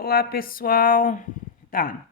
Olá, pessoal. Tá.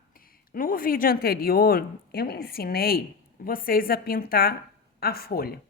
No vídeo anterior, eu ensinei vocês a pintar a folha.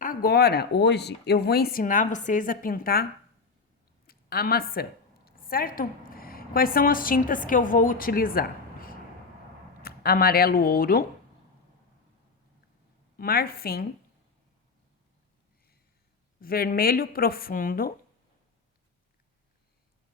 Agora, hoje, eu vou ensinar vocês a pintar a maçã, certo? Quais são as tintas que eu vou utilizar? Amarelo ouro, marfim, vermelho profundo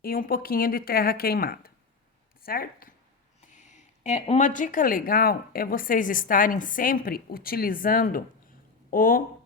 e um pouquinho de terra queimada, certo? Uma dica legal é vocês estarem sempre utilizando o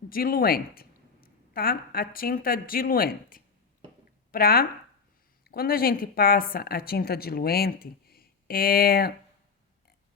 diluente, tá? A tinta diluente. Quando a gente passa a tinta diluente,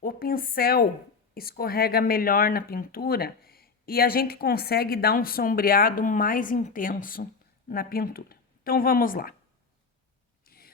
o pincel escorrega melhor na pintura e a gente consegue dar um sombreado mais intenso na pintura. Então vamos lá.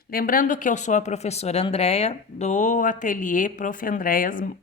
Lembrando que eu sou a professora Andréia, do ateliê Prof.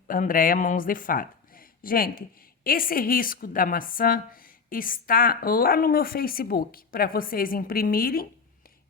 Andréia Mãos de Fada. Gente, esse risco da maçã está lá no meu Facebook, para vocês imprimirem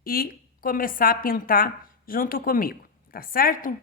e começar a pintar junto comigo, tá certo?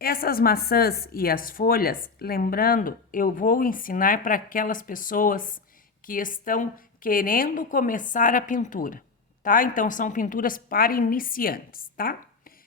Essas maçãs e as folhas, lembrando, eu vou ensinar para aquelas pessoas que estão querendo começar a pintura, tá? Então, são pinturas para iniciantes, tá?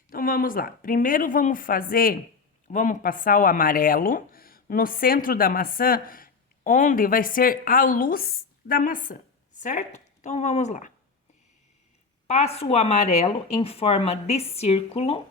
Então, vamos lá. Primeiro, vamos passar o amarelo no centro da maçã, onde vai ser a luz da maçã, certo? Então, vamos lá. Passo o amarelo em forma de círculo,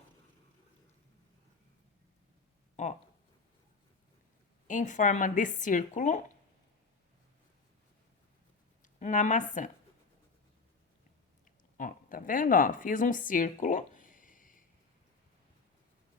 ó, em forma de círculo na maçã. Ó, tá vendo? Ó, fiz um círculo,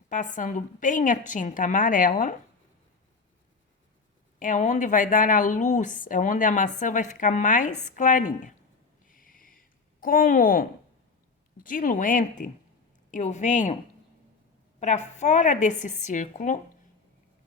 passando bem a tinta amarela. É onde vai dar a luz, é onde a maçã vai ficar mais clarinha. Com o diluente, eu venho para fora desse círculo,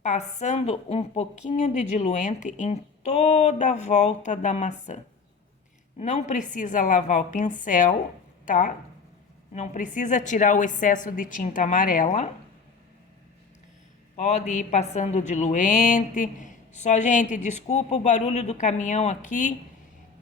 passando um pouquinho de diluente em toda a volta da maçã. Não precisa lavar o pincel, tá? Não precisa tirar o excesso de tinta amarela. Pode ir passando diluente. Só, gente, desculpa o barulho do caminhão aqui.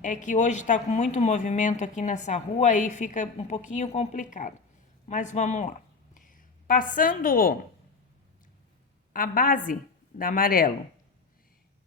É que hoje tá com muito movimento aqui nessa rua, aí fica um pouquinho complicado. Mas vamos lá. Passando a base da amarelo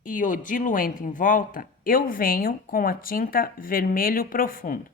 e o diluente em volta, eu venho com a tinta vermelho profundo.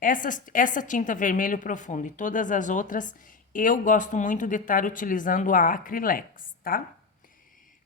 Essa tinta vermelho profundo e todas as outras, eu gosto muito de estar utilizando a Acrylex, tá?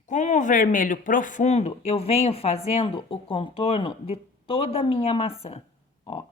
Com o vermelho profundo, eu venho fazendo o contorno de toda a minha maçã, ó.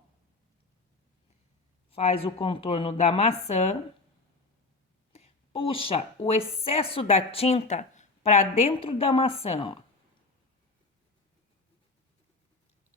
Faz o contorno da maçã, puxa o excesso da tinta para dentro da maçã, ó.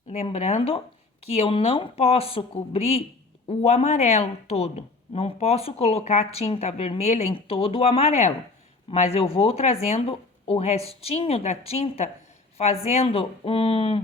Lembrando que eu não posso cobrir o amarelo todo. Não posso colocar tinta vermelha em todo o amarelo. Mas eu vou trazendo o restinho da tinta, fazendo um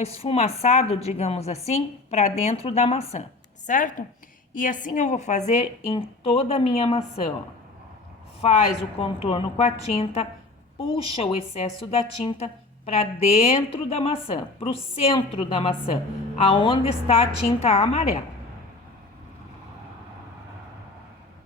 esfumaçado, digamos assim, para dentro da maçã, certo? E assim eu vou fazer em toda a minha maçã, ó. Faz o contorno com a tinta, puxa o excesso da tinta para dentro da maçã, para o centro da maçã, aonde está a tinta amarela.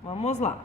Vamos lá.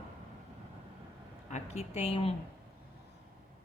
Aqui tem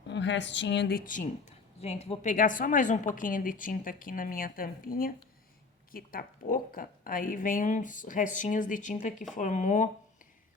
um restinho de tinta. Gente, vou pegar só mais um pouquinho de tinta aqui na minha tampinha, que tá pouca. Aí vem uns restinhos de tinta que formou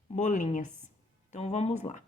bolinhas. Então, vamos lá.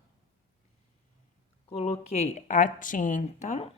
Coloquei a tinta.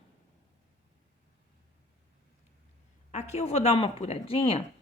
Aqui eu vou dar uma apuradinha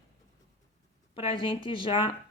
pra gente já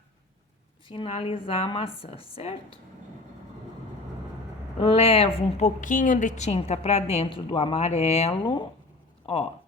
finalizar a maçã, certo? Levo um pouquinho de tinta pra dentro do amarelo, ó.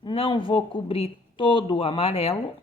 Não vou cobrir todo o amarelo.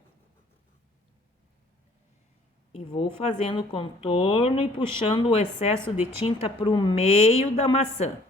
E vou fazendo contorno e puxando o excesso de tinta pro meio da maçã.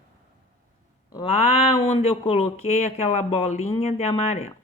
Lá onde eu coloquei aquela bolinha de amarelo.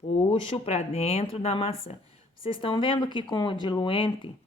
Puxo para dentro da maçã. Vocês estão vendo que com o diluente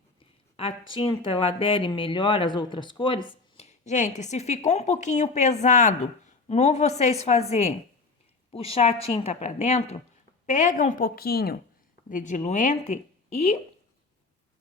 a tinta ela adere melhor às outras cores? Gente, se ficou um pouquinho pesado no vocês puxar a tinta para dentro, pega um pouquinho de diluente e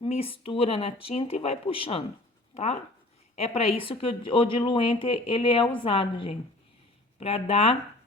mistura na tinta e vai puxando, tá? É para isso que o diluente ele é usado, gente, para dar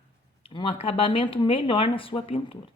um acabamento melhor na sua pintura.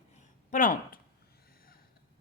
Pronto.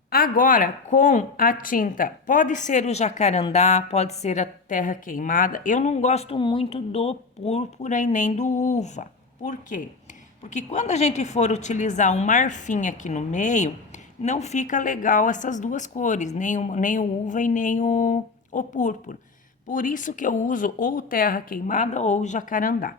Agora, com a tinta, pode ser o jacarandá, pode ser a terra queimada. Eu não gosto muito do púrpura e nem do uva. Por quê? Porque quando a gente for utilizar um marfim aqui no meio, não fica legal essas duas cores, nem o uva e nem o púrpura. Por isso que eu uso ou terra queimada ou jacarandá.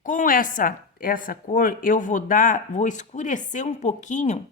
Com essa cor, eu vou escurecer um pouquinho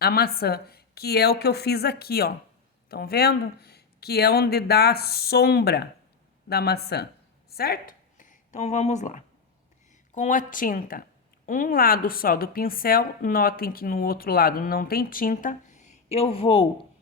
a maçã, que é o que eu fiz aqui, ó. Estão vendo? Que é onde dá a sombra da maçã, certo? Então, vamos lá. Com a tinta, um lado só do pincel, notem que no outro lado não tem tinta, eu vou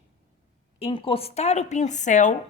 encostar o pincel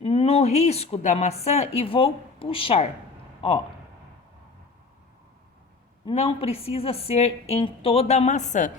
no risco da maçã e vou puxar, ó. Não precisa ser em toda a maçã.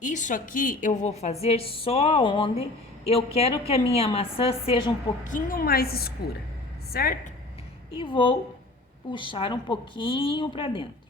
Isso aqui eu vou fazer só onde eu quero que a minha maçã seja um pouquinho mais escura, certo? E vou puxar um pouquinho para dentro.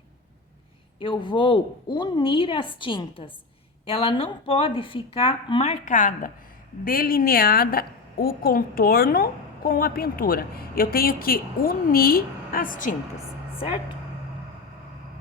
Eu vou unir as tintas. Ela não pode ficar marcada, delineada o contorno com a pintura. Eu tenho que unir as tintas, certo?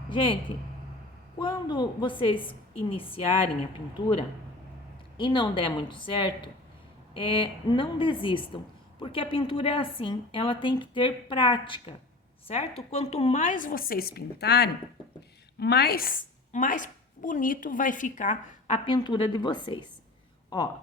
Gente, quando vocês iniciarem a pintura e não der muito certo, não desistam, porque a pintura é assim, ela tem que ter prática, certo? Quanto mais vocês pintarem, mais bonito vai ficar a pintura de vocês. Ó,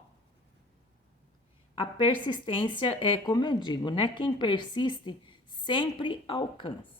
a persistência é como eu digo, né? Quem persiste sempre alcança.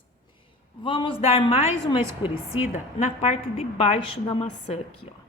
Vamos dar mais uma escurecida na parte de baixo da maçã aqui, ó.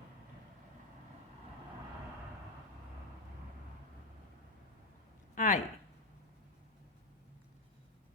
Aí.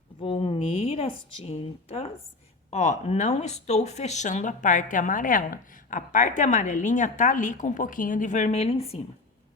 Vou unir as tintas. Ó, não estou fechando a parte amarela. A parte amarelinha tá ali com um pouquinho de vermelho em cima,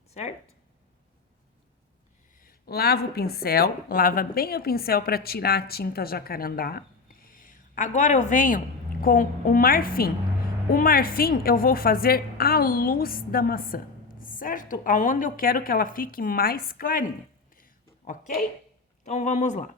certo? Lava o pincel, lava bem o pincel para tirar a tinta jacarandá. Agora eu venho com o marfim. O marfim eu vou fazer a luz da maçã, certo? Aonde eu quero que ela fique mais clarinha, ok? Então vamos lá.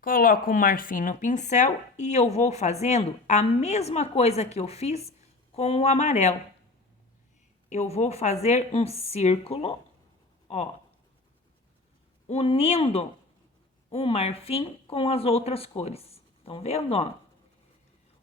Coloco o marfim no pincel e eu vou fazendo a mesma coisa que eu fiz com o amarelo. Eu vou fazer um círculo, ó, unindo o marfim com as outras cores. Estão vendo, ó?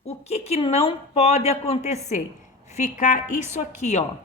O que não pode acontecer? Ficar isso aqui, ó.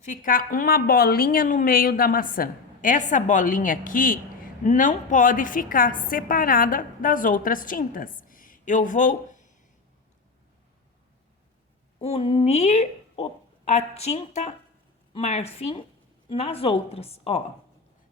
Ficar uma bolinha no meio da maçã. Essa bolinha aqui não pode ficar separada das outras tintas. Eu vou unir a tinta marfim nas outras, ó.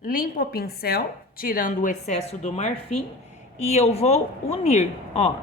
Limpo o pincel, tirando o excesso do marfim. E eu vou unir, ó.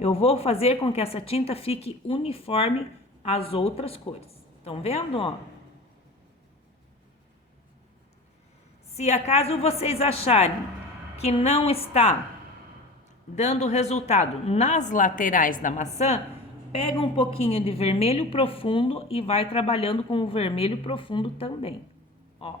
Eu vou fazer com que essa tinta fique uniforme às outras cores. Estão vendo, ó? Se acaso vocês acharem que não está dando resultado nas laterais da maçã, pega um pouquinho de vermelho profundo e vai trabalhando com o vermelho profundo também, ó.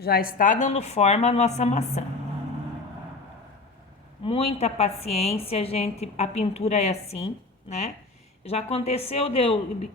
Já está dando forma a nossa maçã. Muita paciência, gente. A pintura é assim, né? Já aconteceu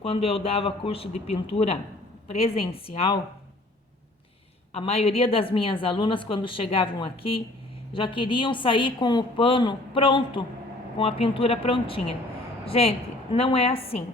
quando eu dava curso de pintura presencial, a maioria das minhas alunas, quando chegavam aqui, já queriam sair com o pano pronto, com a pintura prontinha. Gente, não é assim,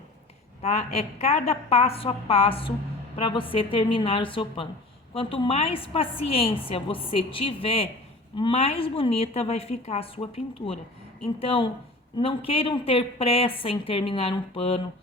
tá? É cada passo a passo para você terminar o seu pano. Quanto mais paciência você tiver, mais bonita vai ficar a sua pintura. Então, não queiram ter pressa em terminar um pano.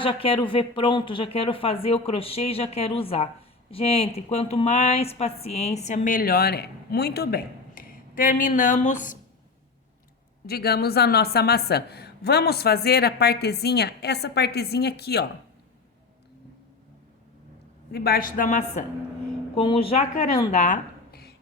Já quero ver pronto, já quero fazer o crochê e já quero usar. Gente, quanto mais paciência, melhor é. Muito bem. Terminamos, digamos, a nossa maçã. Vamos fazer a partezinha, essa partezinha aqui, ó. Debaixo da maçã. Com o jacarandá,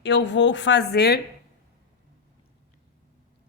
eu vou fazer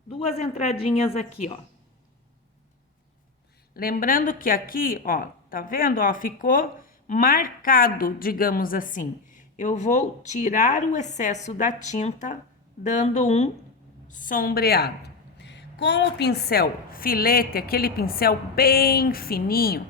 2 entradinhas aqui, ó. Lembrando que aqui, ó, tá vendo, ó, ficou marcado, digamos assim. Eu vou tirar o excesso da tinta, dando um sombreado. Com o pincel filete, aquele pincel bem fininho,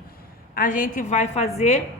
a gente vai fazer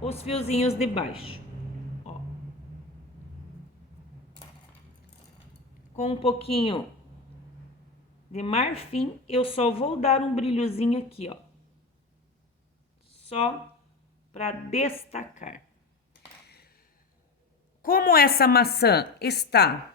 os fiozinhos de baixo, ó. Com um pouquinho de marfim, eu só vou dar um brilhozinho aqui, ó. Só para destacar. Como essa maçã está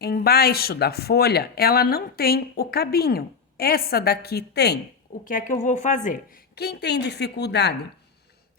embaixo da folha, ela não tem o cabinho. Essa daqui tem. O que é que eu vou fazer? Quem tem dificuldade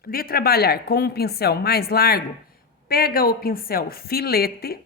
de trabalhar com um pincel mais largo, pega o pincel filete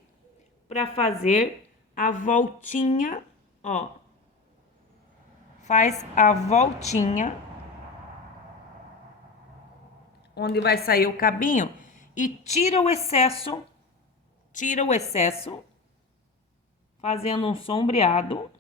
para fazer a voltinha, ó. Faz a voltinha onde vai sair o cabinho e tira o excesso, fazendo um sombreado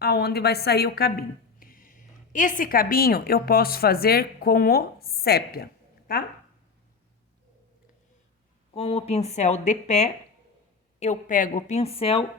aonde vai sair o cabinho. Esse cabinho eu posso fazer com o sépia, tá? Com o pincel de pé, eu pego o pincel,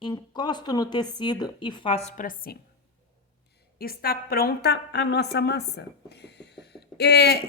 encosto no tecido e faço para cima. Está pronta a nossa maçã.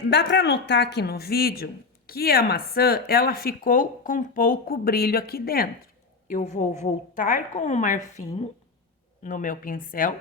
Dá para notar aqui no vídeo que a maçã, ela ficou com pouco brilho aqui dentro. Eu vou voltar com o marfim no meu pincel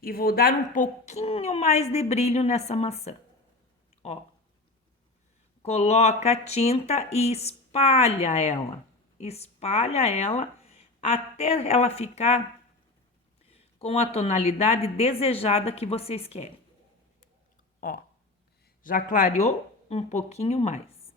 e vou dar um pouquinho mais de brilho nessa maçã. Ó. Coloca a tinta e espalha ela. Espalha ela até ela ficar com a tonalidade desejada que vocês querem. Ó. Já clareou um pouquinho mais.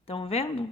Estão vendo?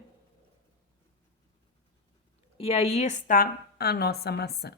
E aí está a nossa maçã.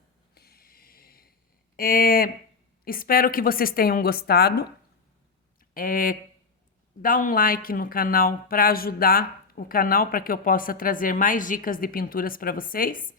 Espero que vocês tenham gostado. Dá um like no canal para ajudar o canal, para que eu possa trazer mais dicas de pinturas para vocês.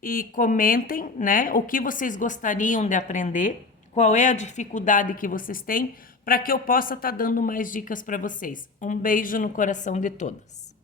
E comentem, né, o que vocês gostariam de aprender, qual é a dificuldade que vocês têm, para que eu possa estar dando mais dicas para vocês. Um beijo no coração de todas.